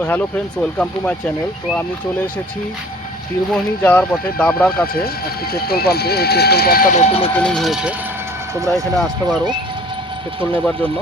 তো hello friends, welcome to my channel. তো আমি চলে এসেছি তীরমোহিনী যাওয়ার পথে ডাবরার কাছে একটি পেট্রোল পাম্পে। এই পেট্রোল পাম্পটা নতুন ওপেনিং হয়েছে। তোমরা এখানে আসতে পারো পেট্রোল নেবার জন্য।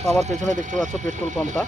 তো আমার পেছনে দেখতে পাচ্ছ পেট্রোল পাম্পটা।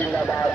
जिंदाबाद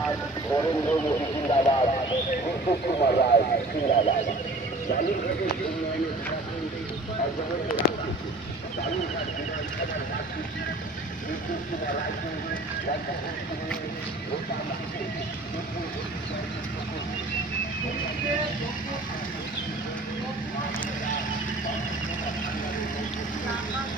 नरेंद्र मोदी जिंदाबाद विद्युत कुमार राय जिंदाबाद बालूरघाटेর উন্নয়নে অগ্রগতি রাখতেছে বালুরঘাট বিধানসভার প্রার্থী বিদ্যুৎ কুমার রায়কে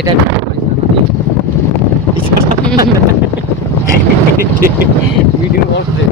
এটা ভিডিও করছে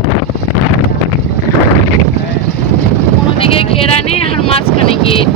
কোনো দিকে ঘেরা নেই আর মাঝখানে গেট।